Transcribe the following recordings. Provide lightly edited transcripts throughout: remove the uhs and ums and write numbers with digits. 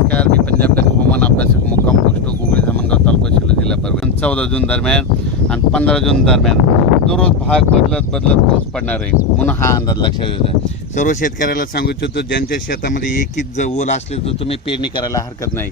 नमस्कार, मी पंजाब डक हवामान अभ्यासक मुक्काम पोस्ट गुगळी धामणगाव तालुका शिल्लोड जिल्हा परभणी. 14 जून दरम्यान आणि 15 जून दरम्यान दररोज भाग बदलत पाऊस पडणार आहे म्हणून हा अंदाज लक्षात येतो. सर्व शेतकऱ्याला सांगू इच्छितो, ज्यांच्या शेतामध्ये एकच ओल असले तर तुम्ही पेरणी करायला हरकत नाही.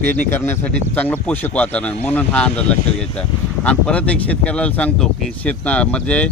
पेरणी करण्यासाठी चांगलं पोषक वातावरण म्हणून हा अंदाज लक्षात घ्यायचा. आणि परत एक शेतकऱ्याला सांगतो की म्हणजे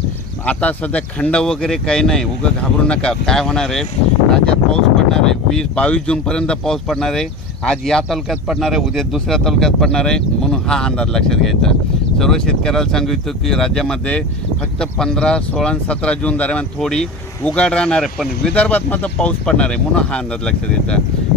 आता सध्या खंड वगैरे काही नाही, उगं घाबरू नका. काय होणार आहे, राज्यात पाऊस पडणार आहे. 22 जूनपर्यंत पाऊस पडणार आहे. आज या तालुक्यात पडणार आहे, उद्या दुसऱ्या तालुक्यात पडणार आहे म्हणून हा अंदाज लक्षात घ्यायचा. सर्व शेतकऱ्याला सांगू इच्छितो की राज्यामध्ये फक्त 15, 16 आणि 17 जून दरम्यान थोडी उघाड राहणार आहे, पण विदर्भात मात्र पाऊस पडणार आहे म्हणून हा अंदाज लक्षात घ्यायचा.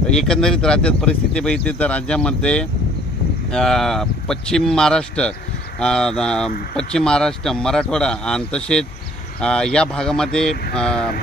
एकंदरीत राज्यात परिस्थिती बघितली तर राज्यामध्ये पश्चिम महाराष्ट्र, मराठवाडा आणि तसेच या भागामध्ये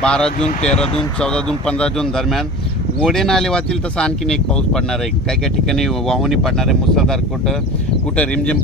12 जून, 13 जून, 14 जून, 15 जून दरम्यान ओढे नाले वाहतील तसं आणखीन एक पाऊस पडणार आहे. काही ठिकाणी वाहुणी पडणार आहे, मुसळधार, कुठं रिमझिम,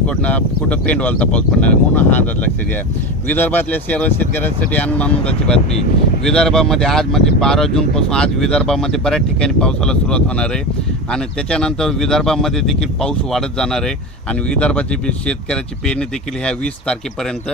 कुठं पेंडवालता पाऊस पडणार आहे म्हणून हा अंदाज लक्षात घ्या. विदर्भातल्या सर्व शेतकऱ्यांसाठी आनंदाची बातमी. विदर्भामध्ये आज म्हणजे 12 जूनपासून आज विदर्भामध्ये बऱ्याच ठिकाणी पावसाला सुरुवात होणार आहे आणि त्याच्यानंतर विदर्भामध्ये देखील पाऊस वाढत जाणार आहे आणि विदर्भाची शेतकऱ्याची पेरणी देखील ह्या 20 तारखेपर्यंत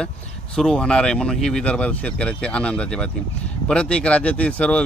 सुरू होणार आहे म्हणून ही विदर्भात शेतकऱ्याची आनंदाची बातमी. परत एक राज्यातील सर्व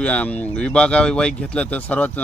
विभागावाईज घेतलं तर सर्वात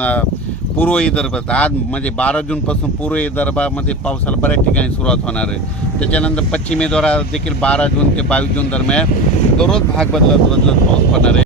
पूर्व विदर्भात आज म्हणजे 12 जूनपासून पूर्व विदर्भामध्ये पावसाला बऱ्याच ठिकाणी सुरुवात होणार आहे. त्याच्यानंतर पश्चिमेद्वारा देखील 12 जून ते 22 जून दरम्यान दररोज भाग बदलत पाऊस पडणार आहे.